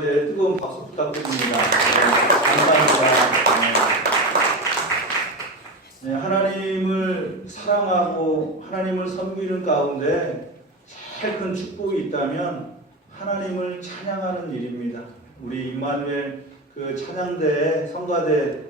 네, 뜨거운 박수 부탁드립니다. 감사합니다. 네, 하나님을 사랑하고 하나님을 섬기는 가운데 제일 큰 축복이 있다면 하나님을 찬양하는 일입니다. 우리 임마누엘 그 찬양대에 성가대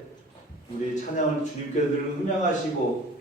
우리 찬양을 주님께서 늘 음양하시고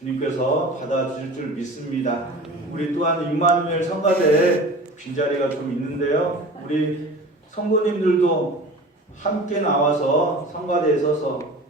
주님께서 받아주실 줄 믿습니다. 우리 또한 임마누엘 성가대에 빈자리가 좀 있는데요. 우리 성도님들도 함께 나와서 성가대에 서서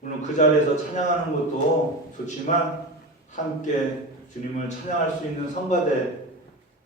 물론 그 자리에서 찬양하는 것도 좋지만 함께 주님을 찬양할 수 있는 성가대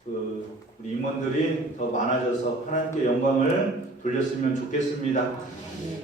우리 임원들이 더 많아져서 하나님께 영광을 돌렸으면 좋겠습니다.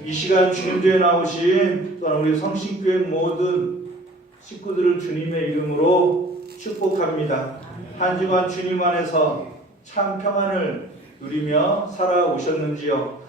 이 시간 주님교회 나오신 또한 우리 성신교회 모든 식구들을 주님의 이름으로 축복합니다. 한 주간 주님 안에서 참 평안을 누리며 살아오셨는지요.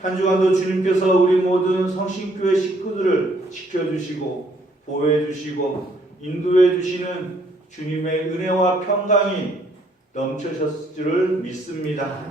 한 주간도 주님께서 우리 모든 성신교회 식구들을 지켜주시고 보호해주시고 인도해주시는 주님의 은혜와 평강이 넘치셨을 줄을 믿습니다.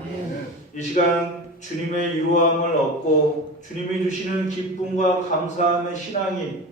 이 시간 주님의 이루함을 얻고 주님이 주시는 기쁨과 감사함의 신앙이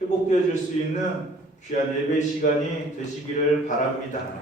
회복되어질 수 있는 귀한 예배 시간이 되시기를 바랍니다.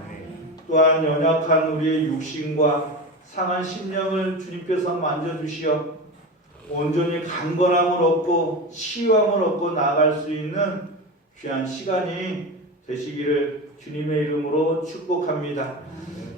또한 연약한 우리의 육신과 상한 심령을 주님께서 만져주시어 온전히 강건함을 얻고 치유함을 얻고 나아갈 수 있는 귀한 시간이 되시기를 주님의 이름으로 축복합니다.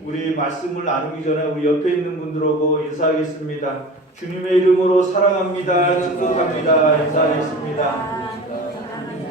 우리 말씀을 나누기 전에 우리 옆에 있는 분들하고 인사하겠습니다. 주님의 이름으로 사랑합니다. 축복합니다. 인사하겠습니다.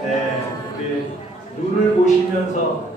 네, 우리 눈을 보시면서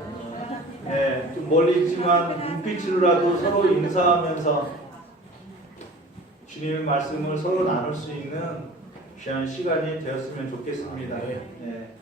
좀 멀리 있지만 눈빛으로라도 서로 인사하면서 주님의 말씀을 서로 나눌 수 있는 귀한 시간이 되었으면 좋겠습니다. 네.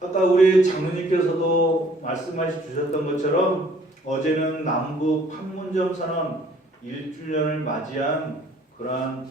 아까 우리 장로님께서도 말씀하시 주셨던 것처럼 어제는 남북 판문점 선언 1주년을 맞이한 그러한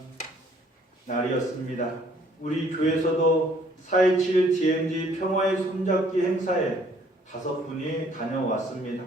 날이었습니다. 우리 교회에서도 4.27 DMZ 평화의 손잡기 행사에 5분이 다녀왔습니다.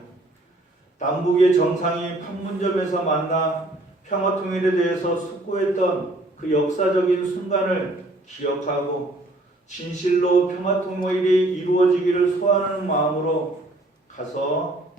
남북의 정상이 판문점에서 만나 평화통일에 대해서 숙고했던 그 역사적인 순간을 기억하고 진실로 평화통일이 이루어지기를 소원하는 마음으로 가서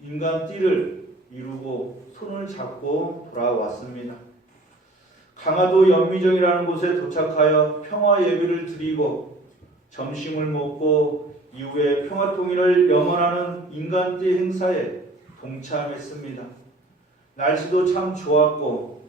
인간띠를 이루고 손을 잡고 돌아왔습니다. 강화도 연미정이라는 곳에 도착하여 평화 예배를 드리고 점심을 먹고 이후에 평화통일을 염원하는 인간띠 행사에 동참했습니다. 날씨도 참 좋았고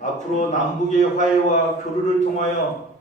앞으로 남북의 화해와 교류를 통하여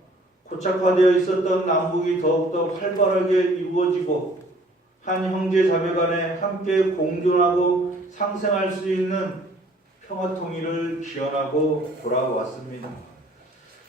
고착화되어 있었던 남북이 더욱더 활발하게 이루어지고 한 형제 자매 간에 함께 공존하고 상생할 수 있는 평화통일을 기원하고 돌아왔습니다.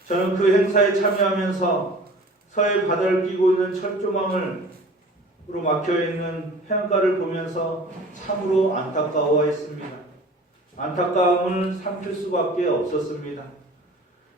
저는 그 행사에 참여하면서 서해 바다를 끼고 있는 철조망으로 막혀있는 해안가를 보면서 참으로 안타까워했습니다. 안타까움을 삼킬 수밖에 없었습니다.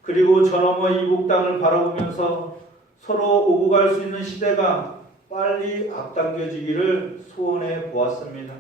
그리고 저 너머 이북 땅을 바라보면서 서로 오고 갈 수 있는 시대가 빨리 앞당겨지기를 소원해 보았습니다.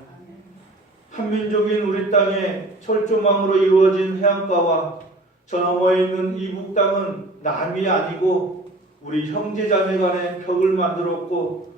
한민족인 우리 땅에 철조망으로 이루어진 해안가와 저 너머에 있는 이북 땅은 남이 아니고 우리 형제자매 간의 벽을 만들었고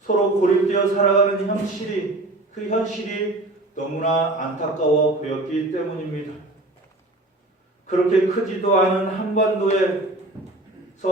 서로 고립되어 살아가는 그 현실이 너무나 안타까워 보였기 때문입니다. 그렇게 크지도 않은 한반도에서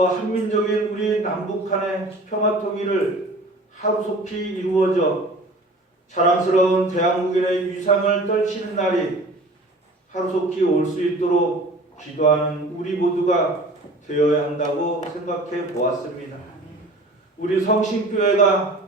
한민족인 우리 남북한의 평화통일을 하루속히 이루어져 자랑스러운 대한민국의 위상을 떨치는 날이 하루속히 올 수 있도록 기도하는 우리 모두가 되어야 한다고 생각해 보았습니다. 우리 성신교회가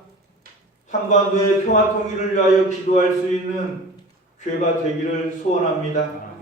한반도의 평화통일을 위하여 기도할 수 있는 교회가 되기를 소원합니다.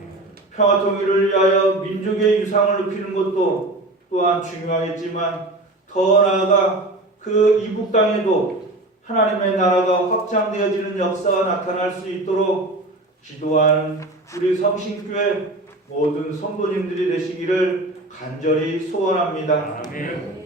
평화통일을 위하여 민족의 유상을 높이는 것도 또한 중요하겠지만 더 나아가 그 이북 땅에도 하나님의 나라가 확장되어지는 역사가 나타날 수 있도록 기도하는 우리 성신교회 모든 성도님들이 되시기를 간절히 소원합니다. 아멘.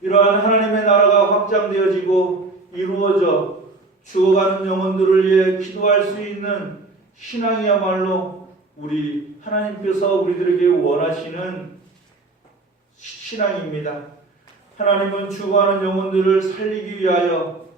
이러한 하나님의 나라가 확장되어지고 이루어져 죽어가는 영혼들을 위해 기도할 수 있는 신앙이야말로 우리 하나님께서 우리들에게 원하시는 신앙입니다. 하나님은 죽어가는 영혼들을 살리기 위하여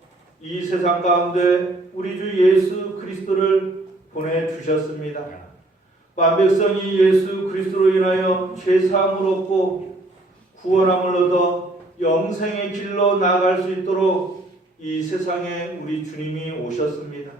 이 세상 가운데 우리 주 예수 그리스도를 보내주셨습니다. 만백성이 예수 그리스도로 인하여 죄사함을 얻고 구원함을 얻어 영생의 길로 나아갈 수 있도록 이 세상에 우리 주님이 오셨습니다.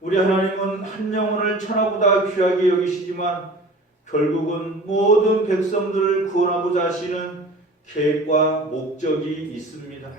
우리 하나님은 한 영혼을 천하보다 귀하게 여기시지만 결국은 모든 백성들을 구원하고자 하시는 계획과 목적이 있습니다.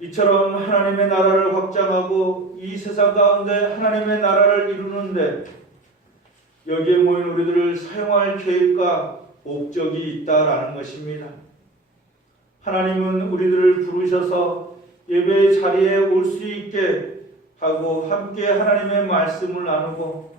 이처럼 하나님의 나라를 확장하고 이 세상 가운데 하나님의 나라를 이루는데 여기에 모인 우리들을 사용할 계획과 목적이 있다라는 것입니다. 하나님은 우리들을 부르셔서 예배의 자리에 올 수 있게 하고 함께 하나님의 말씀을 나누고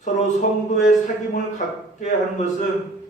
서로 성도의 사귐을 갖게 하는 것은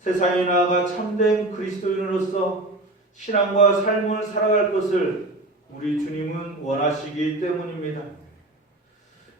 세상에 나아가 참된 그리스도인으로서 신앙과 삶을 살아갈 것을 우리 주님은 원하시기 때문입니다.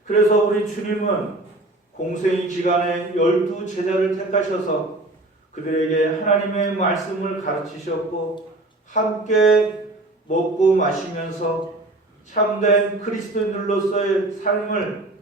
그래서 우리 주님은 공생의 기간에 12 제자를 택하셔서 그들에게 하나님의 말씀을 가르치셨고 함께 먹고 마시면서 참된 그리스도인들로서의 삶을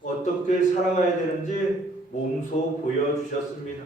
어떻게 살아가야 되는지 몸소 보여주셨습니다.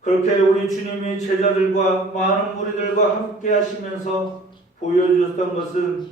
그렇게 우리 주님이 제자들과 많은 무리들과 함께 하시면서 보여주셨던 것은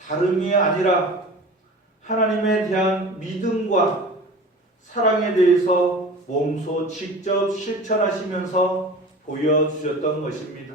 다름이 아니라 하나님에 대한 믿음과 사랑에 대해서 몸소 직접 실천하시면서 보여주셨던 것입니다.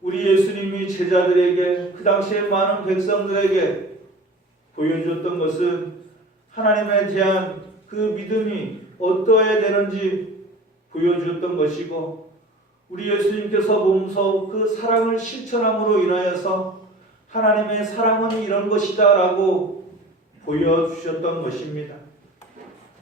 우리 예수님이 제자들에게 그 당시에 많은 백성들에게 보여주었던 것은 하나님에 대한 그 믿음이 어떠해야 되는지 보여주었던 것이고 우리 예수님께서 몸소 그 사랑을 실천함으로 인하여서 하나님의 사랑은 이런 것이다 라고 보여주셨던 것입니다.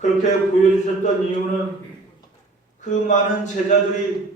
그렇게 보여주셨던 이유는 그 많은 제자들이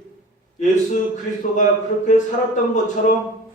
예수 그리스도가 그렇게 살았던 것처럼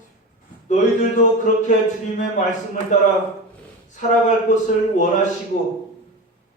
너희들도 그렇게 주님의 말씀을 따라 살아갈 것을 원하시고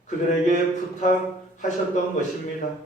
그들에게 부탁하셨던 것입니다.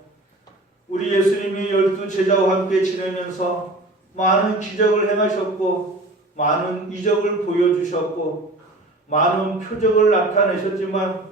우리 예수님이 12 제자와 함께 지내면서 많은 기적을 행하셨고 많은 이적을 보여주셨고 많은 표적을 나타내셨지만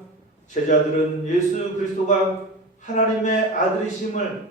제자들은 예수 그리스도가 하나님의 아들이심을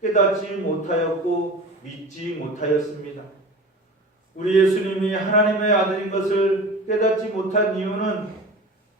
깨닫지 못하였고 믿지 못하였습니다. 우리 예수님이 하나님의 아들인 것을 깨닫지 못한 이유는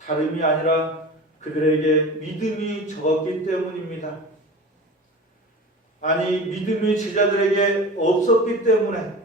다름이 아니라 그들에게 믿음이 적었기 때문입니다. 아니 믿음이 제자들에게 없었기 때문에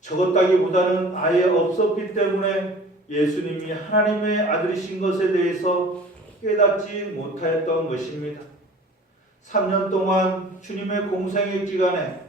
적었다기보다는 아예 없었기 때문에 예수님이 하나님의 아들이신 것에 대해서 깨닫지 못하였던 것입니다. 3년 동안 주님의 공생의 기간에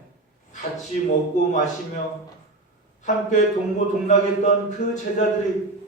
같이 먹고 마시며 함께 동고동락했던 그 제자들이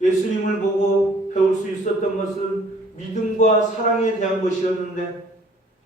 예수님을 보고 배울 수 있었던 것은 믿음과 사랑에 대한 것이었는데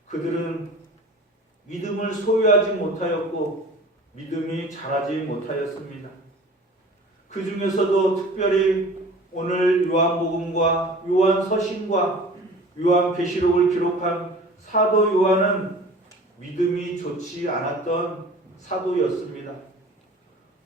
그들은 믿음을 소유하지 못하였고 믿음이 자라지 못하였습니다. 그 중에서도 특별히 오늘 요한복음과 요한서신과 요한계시록을 기록한 사도 요한은 믿음이 좋지 않았던 사도였습니다.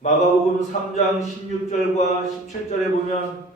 마가복음 3장 16절과 17절에 보면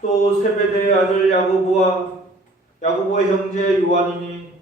또 세베대의 아들 야고보와 야고보의 형제 요한이니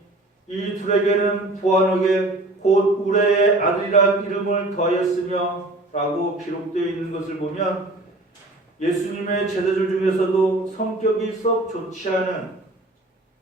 이 둘에게는 보아너게 곧 우레의 아들이란 이름을 더하였으며 라고 기록되어 있는 것을 보면 예수님의 제자들 중에서도 성격이 썩 좋지 않은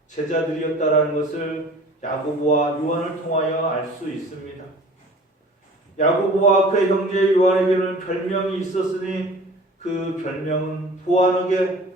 제자들이었다라는 것을 야고보와 요한을 통하여 알 수 있습니다. 야고보와 그의 형제 요한에게는 별명이 있었으니 그 별명은 보아너게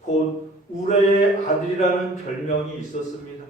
곧 우레의 아들이라는 별명이 있었습니다.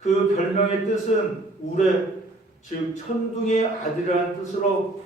그 별명의 뜻은 우레, 즉 천둥의 아들이라는 뜻으로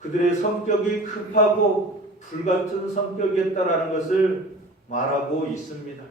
그들의 성격이 급하고 불같은 성격이었다라는 것을 말하고 있습니다.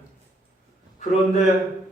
그런데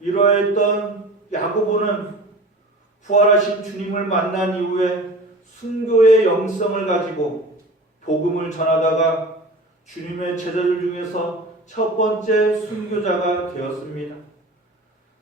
이러했던 야고보는 부활하신 주님을 만난 이후에 순교의 영성을 가지고 복음을 전하다가 주님의 제자들 중에서 첫 번째 순교자가 되었습니다.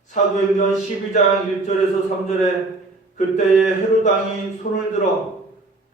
사도행전 12장 1절에서 3절에 그때에 헤롯 왕이 손을 들어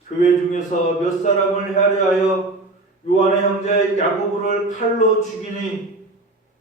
교회 중에서 몇 사람을 헤아려 하여 요한의 형제 야고보를 칼로 죽이니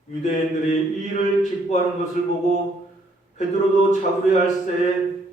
유대인들이 이 일을 기뻐하는 것을 보고 베드로도 잡으려 할세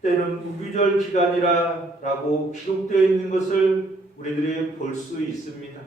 때는 무비절 기간이라 라고 기록되어 있는 것을 우리들이 볼 수 있습니다.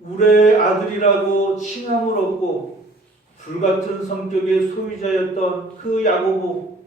우레의 아들이라고 칭함을 얻고 불같은 성격의 소유자였던 그 야고보,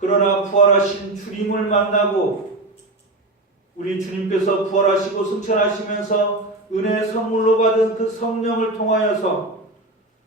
그러나 부활하신 주님을 만나고 우리 주님께서 부활하시고 승천하시면서 은혜의 선물로 받은 그 성령을 통하여서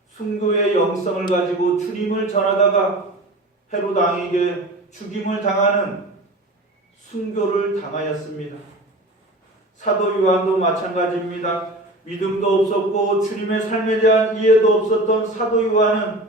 순교의 영성을 가지고 주님을 전하다가 헤롯 왕에게 죽임을 당하는 순교를 당하였습니다. 사도 요한도 마찬가지입니다. 믿음도 없었고 주님의 삶에 대한 이해도 없었던 사도 요한은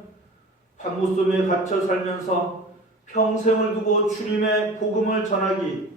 판모섬에 갇혀 살면서 평생을 두고 주님의 복음을 전하기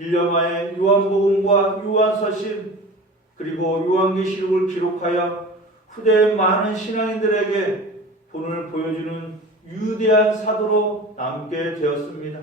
1년 만에 요한복음과 요한서신 그리고 요한계시록을 기록하여 후대의 많은 신앙인들에게 본을 보여주는 위대한 사도로 남게 되었습니다.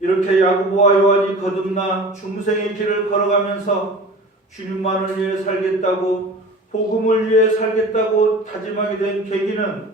이렇게 야고보와 요한이 거듭나 중생의 길을 걸어가면서 주님만을 위해 살겠다고 복음을 위해 살겠다고 다짐하게 된 계기는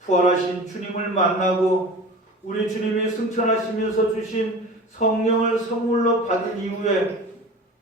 부활하신 주님을 만나고 우리 주님이 승천하시면서 주신 성령을 선물로 받은 이후에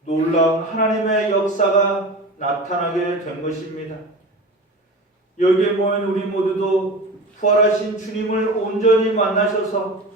놀라운 하나님의 역사가 나타나게 된 것입니다. 여기에 모인 우리 모두도 부활하신 주님을 온전히 만나셔서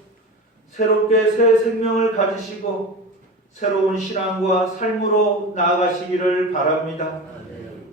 새롭게 새 생명을 가지시고 새로운 신앙과 삶으로 나아가시기를 바랍니다.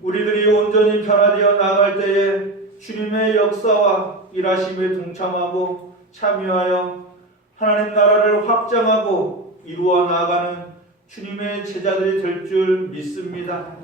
우리들이 온전히 변화되어 나아갈 때에 주님의 역사와 일하심에 동참하고 참여하여 하나님 나라를 확장하고 이루어 나아가는 주님의 제자들이 될 줄 믿습니다.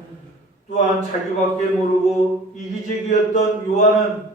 또한 자기밖에 모르고 이기적이었던 요한은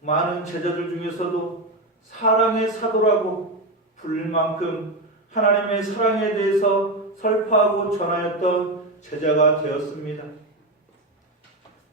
많은 제자들 중에서도 사랑의 사도라고 불릴 만큼 하나님의 사랑에 대해서 설파하고 전하였던 제자가 되었습니다.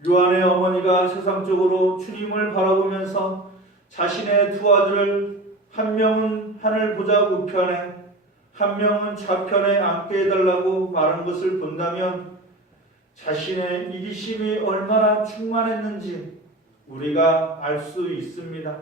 요한의 어머니가 세상적으로 주님을 바라보면서 자신의 두 아들을 한 명은 하늘 보좌 우편에 한 명은 좌편에 앉게 해달라고 말한 것을 본다면 자신의 이기심이 얼마나 충만했는지 우리가 알 수 있습니다.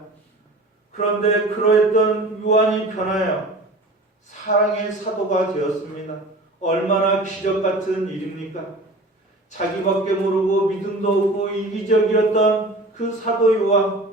그런데 그러했던 요한이 변하여 사랑의 사도가 되었습니다. 얼마나 기적 같은 일입니까? 자기밖에 모르고 믿음도 없고 이기적이었던 그 사도 요한,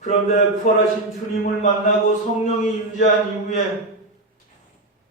그런데 부활하신 주님을 만나고 성령이 임재한 이후에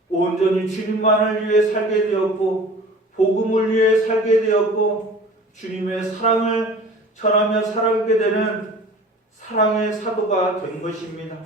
온전히 주님만을 위해 살게 되었고 복음을 위해 살게 되었고 주님의 사랑을 전하며 살아가게 되는 사랑의 사도가 된 것입니다.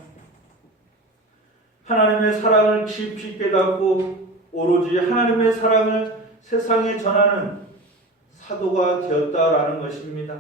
하나님의 사랑을 깊이 깨닫고 오로지 하나님의 사랑을 세상에 전하는 사도가 되었다라는 것입니다.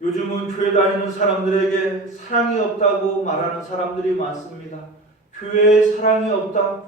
요즘은 교회 다니는 사람들에게 사랑이 없다고 말하는 사람들이 많습니다. 교회에 사랑이 없다,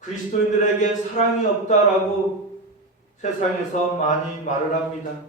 그리스도인들에게 사랑이 없다라고 세상에서 많이 말을 합니다.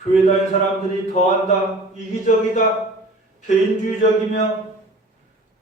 교회 다니는 사람들이 더한다, 이기적이다, 개인주의적이며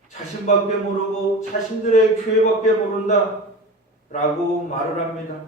자신밖에 모르고 자신들의 교회밖에 모른다 라고 말을 합니다.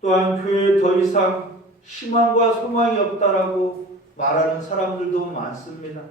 또한 교회에 더 이상 희망과 소망이 없다라고 말하는 사람들도 많습니다.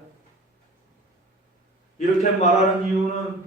이렇게 말하는 이유는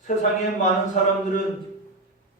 세상에 많은 사람들은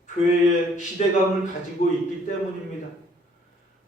교회에 기대감을 가지고 있기 때문입니다.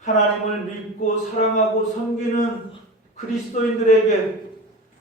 하나님을 믿고 사랑하고 섬기는 그리스도인들에게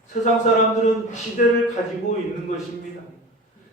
세상 사람들은 기대를 가지고 있는 것입니다.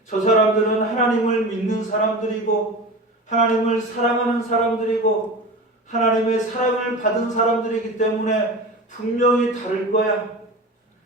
저 사람들은 하나님을 믿는 사람들이고 하나님을 사랑하는 사람들이고 하나님의 사랑을 받은 사람들이기 때문에 분명히 다를 거야.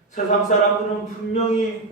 세상 사람들은 분명히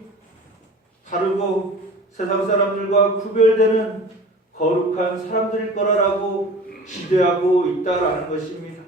다르고 세상 사람들과 구별되는 거룩한 사람들일 거라고 기대하고 있다라는 것입니다.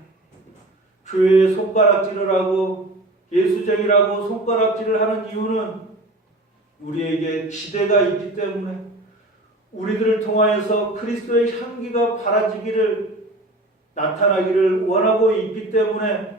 교회에 손가락질을 하고 예수쟁이라고 손가락질을 하는 이유는 우리에게 기대가 있기 때문에 우리들을 통하여서 그리스도의 향기가 바라지기를 나타나기를 원하고 있기 때문에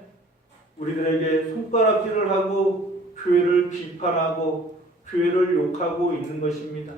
우리들에게 손가락질을 하고 교회를 비판하고 교회를 욕하고 있는 것입니다.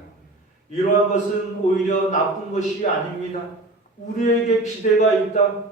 이러한 것은 오히려 나쁜 것이 아닙니다. 우리에게 기대가 있다.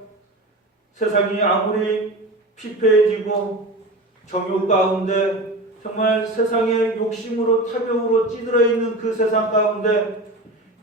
세상이 아무리 피폐해지고 정욕 가운데 정말 세상의 욕심으로 탐욕으로 찌들어 있는 그 세상 가운데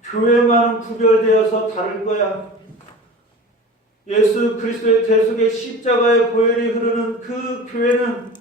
교회만은 구별되어서 다를 거야. 예수 그리스도의 대속의 십자가의 보혈이 흐르는 그 교회는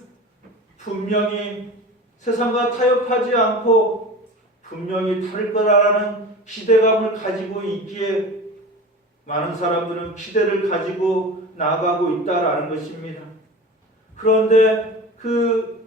분명히 세상과 타협하지 않고 분명히 다를 거라는 기대감을 가지고 있기에 많은 사람들은 기대를 가지고 나아가고 있다라는 것입니다. 그런데 그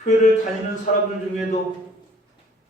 교회를 다니는 사람들 중에도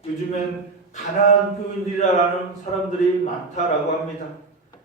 요즘엔 가난한 교인들이라는 사람들이 많다라고 합니다.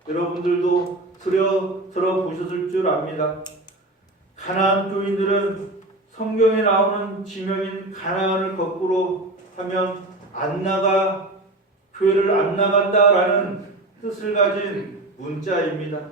여러분들도 들어보셨을 줄 압니다. 가난한 교인들은 성경에 나오는 지명인 가나안을 거꾸로 하면 안 나가, 교회를 안 나간다라는 뜻을 가진 문자입니다.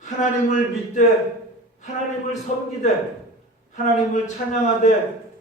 하나님을 믿되, 하나님을 섬기되, 하나님을 찬양하되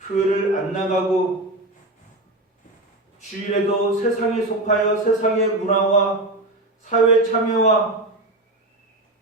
교회를 안 나가고 주일에도 세상에 속하여 세상의 문화와 사회 참여와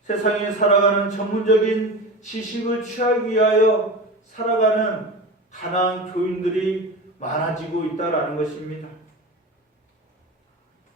세상에 살아가는 전문적인 지식을 취하기 위하여 살아가는 가난한 교인들이 많아지고 있다라는 것입니다.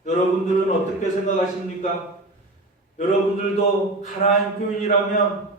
여러분들은 어떻게 생각하십니까? 여러분들도 가난한 교인이라면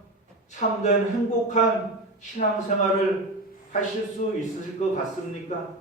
참된 행복한 신앙생활을 하실 수 있으실 것 같습니까?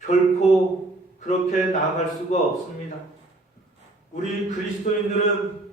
결코 그렇게 나아갈 수가 없습니다. 우리 그리스도인들은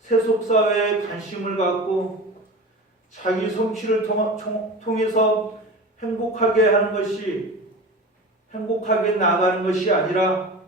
세속사회에 관심을 갖고 자기 성취를 통해서 행복하게 하는 것이, 행복하게 나아가는 것이 아니라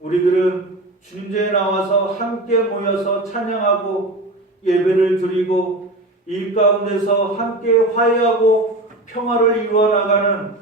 우리들은 주님전에 나와서 함께 모여서 찬양하고 예배를 드리고 일 가운데서 함께 화해하고 평화를 이루어 나가는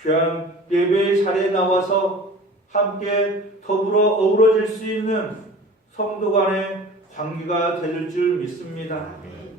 귀한 예배의 자리에 나와서 함께 더불어 어우러질 수 있는 성도 간의 관계가 될 줄 믿습니다.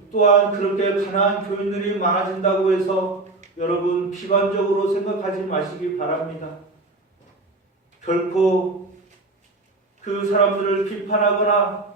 또한 그렇게 가난한 교인들이 많아진다고 해서 여러분 비관적으로 생각하지 마시기 바랍니다. 결코 그 사람들을 비판하거나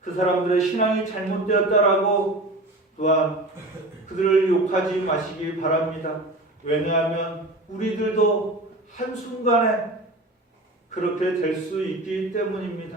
그 사람들의 신앙이 잘못되었다라고 또한 그들을 욕하지 마시기 바랍니다. 왜냐하면 우리들도 한순간에 그렇게 될 수 있기 때문입니다.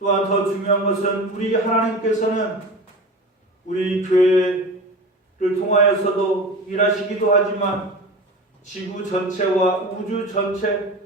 또한 더 중요한 것은 우리 하나님께서는 우리 교회를 통하여서도 일하시기도 하지만 지구 전체와 우주 전체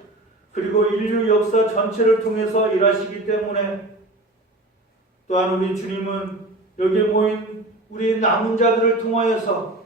그리고 인류 역사 전체를 통해서 일하시기 때문에 또한 우리 주님은 여기에 모인 우리 남은 자들을 통하여서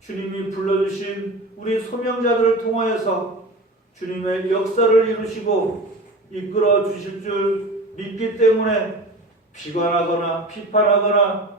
주님이 불러주신 우리 소명자들을 통하여서 주님의 역사를 이루시고 이끌어 주실 줄 믿기 때문에 비관하거나 비판하거나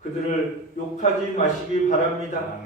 그들을 욕하지 마시기 바랍니다.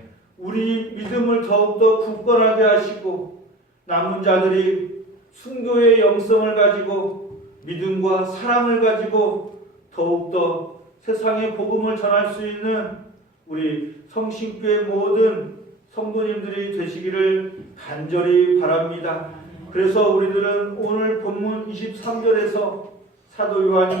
우리 믿음을 더욱더 굳건하게 하시고 남은 자들이 순교의 영성을 가지고 믿음과 사랑을 가지고 더욱더 세상의 복음을 전할 수 있는 우리 성신교회 모든 성도님들이 되시기를 간절히 바랍니다. 그래서 우리들은 오늘 본문 23절에서 사도 요한이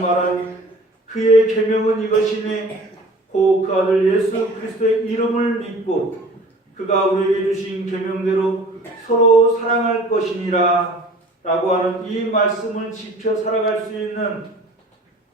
말한 그의 계명은 이것이니 곧 그 아들 예수 그리스도의 이름을 믿고 그가 우리에게 주신 계명대로 서로 사랑할 것이니라 라고 하는 이 말씀을 지켜 살아갈 수 있는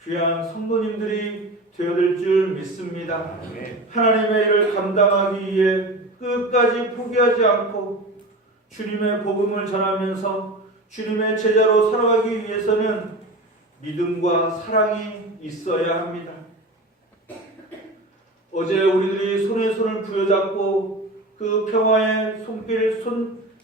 귀한 성도님들이 되어될 줄 믿습니다. 하나님의 일을 감당하기 위해 끝까지 포기하지 않고 주님의 복음을 전하면서 주님의 제자로 살아가기 위해서는 믿음과 사랑이 있어야 합니다. 어제 우리들이 손에 손을 부여잡고 그 평화의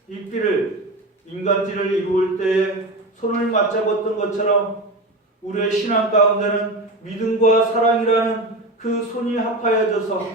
손익기를 인간지를 이루을 때에 손을 맞잡았던 것처럼 우리의 신앙 가운데는 믿음과 사랑이라는 그 손이 합하여져서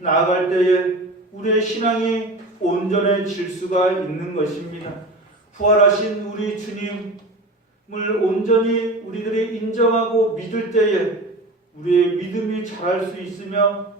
나아갈 때에 우리의 신앙이 온전해질 수가 있는 것입니다. 부활하신 우리 주님을 온전히 우리들이 인정하고 믿을 때에 우리의 믿음이 자랄 수 있으며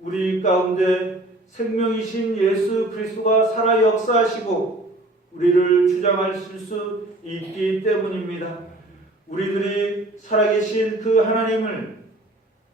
우리 가운데 생명이신 예수 그리스도가 살아 역사하시고 우리를 주장하실 수 있기 때문입니다. 우리들이 살아계신 그 하나님을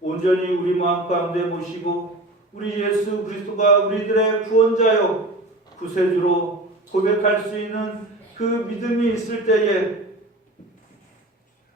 온전히 우리 마음 가운데 모시고 우리 예수 그리스도가 우리들의 구원자요 구세주로 고백할 수 있는 그 믿음이 있을 때에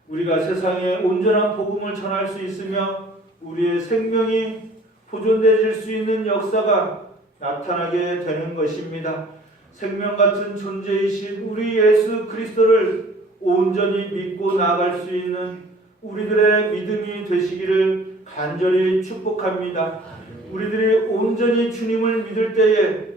우리가 세상에 온전한 복음을 전할 수 있으며 우리의 생명이 보존되어질 수 있는 역사가 나타나게 되는 것입니다. 생명 같은 존재이신 우리 예수 그리스도를 온전히 믿고 나아갈 수 있는 우리들의 믿음이 되시기를 간절히 축복합니다. 우리들이 온전히 주님을 믿을 때에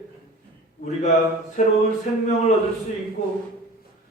우리가 새로운 생명을 얻을 수 있고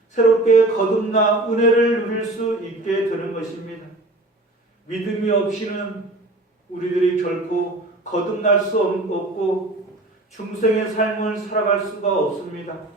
새롭게 거듭나 은혜를 누릴 수 있게 되는 것입니다. 믿음이 없이는 우리들이 결코 거듭날 수 없고 중생의 삶을 살아갈 수가 없습니다.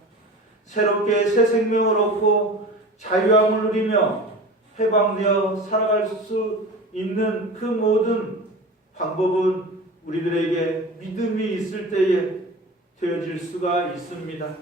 새롭게 새 생명을 얻고 자유함을 누리며 해방되어 살아갈 수 있는 그 모든 방법은 우리들에게 믿음이 있을 때에 되어질 수가 있습니다.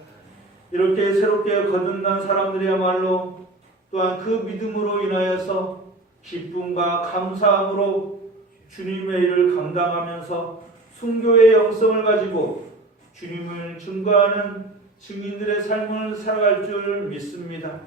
이렇게 새롭게 거듭난 사람들이야말로 또한 그 믿음으로 인하여서 기쁨과 감사함으로 주님의 일을 감당하면서 순교의 영성을 가지고 주님을 증거하는 증인들의 삶을 살아갈 줄 믿습니다.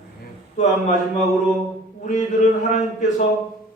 또한 마지막으로 우리들은 하나님께서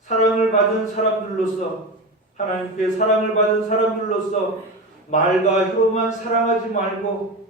사랑을 받은 사람들로서 하나님께 사랑을 받은 사람들로서 말과 혀로만 사랑하지 말고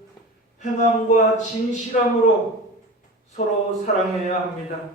행함과 진실함으로 서로 사랑해야 합니다.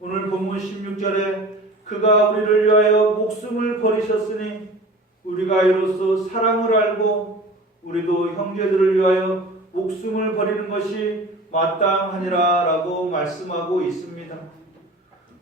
오늘 본문 16절에 그가 우리를 위하여 목숨을 버리셨으니 우리가 이로써 사랑을 알고 우리도 형제들을 위하여 목숨을 버리는 것이 마땅하니라 라고 말씀하고 있습니다.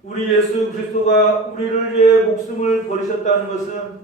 우리 예수 그리스도가 우리를 위해 목숨을 버리셨다는 것은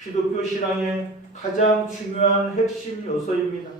기독교 신앙의 가장 중요한 핵심 요소입니다.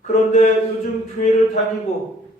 그런데 요즘 교회를 다니고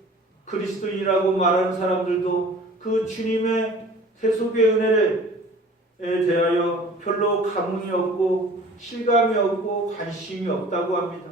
그리스도인이라고 말하는 사람들도 그 주님의 대속의 은혜에 대하여 별로 감흥이 없고 실감이 없고 관심이 없다고 합니다.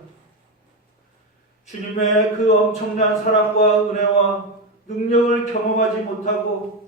주님의 그 엄청난 사랑과 은혜와 능력을 경험하지 못하고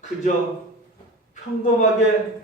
그저 평범하게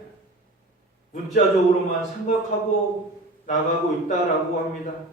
문자적으로만 생각하고 나가고 있다라고 합니다.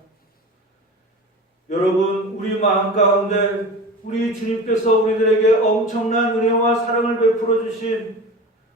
여러분, 우리 마음 가운데 우리 주님께서 우리들에게 엄청난 은혜와 사랑을 베풀어 주신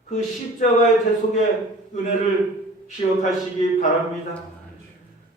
그 십자가의 대속의 은혜를 기억하시기 바랍니다.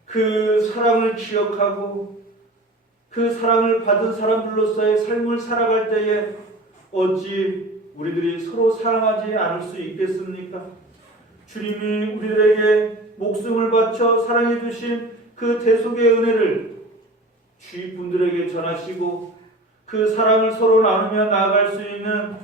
그 사랑을 기억하고 그 사랑을 받은 사람들로서의 삶을 살아갈 때에 어찌 우리들이 서로 사랑하지 않을 수 있겠습니까? 주님이 우리들에게 목숨을 바쳐 사랑해 주신 그 대속의 은혜를 주위 분들에게 전하시고 그 사랑을 서로 나누며 나아갈 수 있는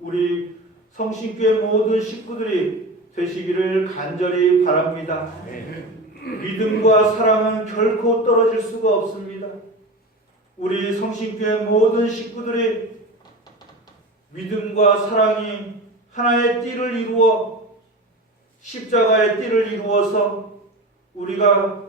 우리 성신교회 모든 식구들이 되시기를 간절히 바랍니다. 믿음과 사랑은 결코 떨어질 수가 없습니다. 우리 성신교회 모든 식구들이 믿음과 사랑이 하나의 띠를 이루어 십자가의 띠를 이루어서 우리가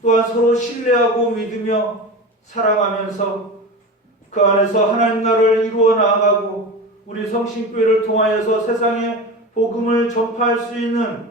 또한 서로 신뢰하고 믿으며 사랑하면서 그 안에서 하나님 나라를 이루어 나아가고 우리 성신교회를 통하여서 세상에 복음을 전파할 수 있는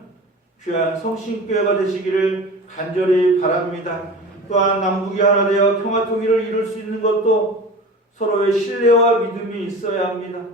귀한 성신교회가 되시기를 간절히 바랍니다. 또한 남북이 하나 되어 평화통일을 이룰 수 있는 것도 서로의 신뢰와 믿음이 있어야 합니다.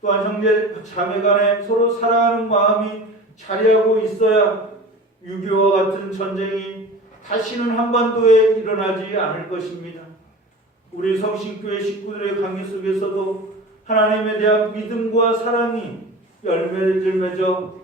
또한 형제 자매 간에 서로 사랑하는 마음이 자리하고 있어야 6.25와 같은 전쟁이 다시는 한반도에 일어나지 않을 것입니다. 우리 성신교회 식구들의 관계 속에서도 하나님에 대한 믿음과 사랑이 열매를 맺어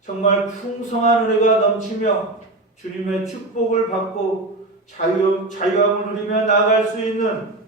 정말 풍성한 은혜가 넘치며 주님의 축복을 받고 자유함을 누리며 나아갈 수 있는,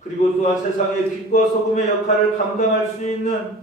그리고 또한 세상의 빛과 소금의 역할을 감당할 수 있는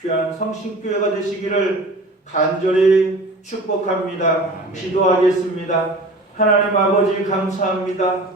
귀한 성신교회가 되시기를 간절히 축복합니다. 기도하겠습니다. 하나님 아버지 감사합니다.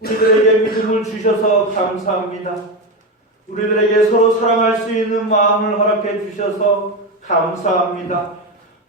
우리들에게 믿음을 주셔서 감사합니다. 우리들에게 서로 사랑할 수 있는 마음을 허락해 주셔서 감사합니다.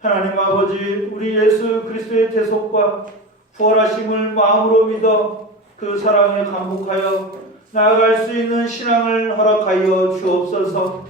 하나님 아버지, 우리 예수 그리스도의 대속과 부활하심을 마음으로 믿어 그 사랑에 감복하여 나아갈 수 있는 신앙을 허락하여 주옵소서.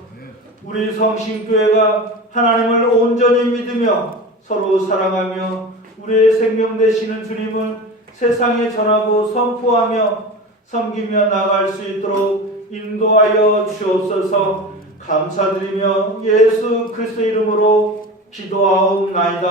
우리 성신교회가 하나님을 온전히 믿으며 서로 사랑하며 우리의 생명 되시는 주님을 세상에 전하고 선포하며 섬기며 나아갈 수 있도록 인도하여 주옵소서. 감사드리며 예수 그리스도 이름으로 기도하옵나이다.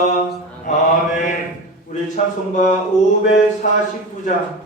아멘. 우리 찬송가 549장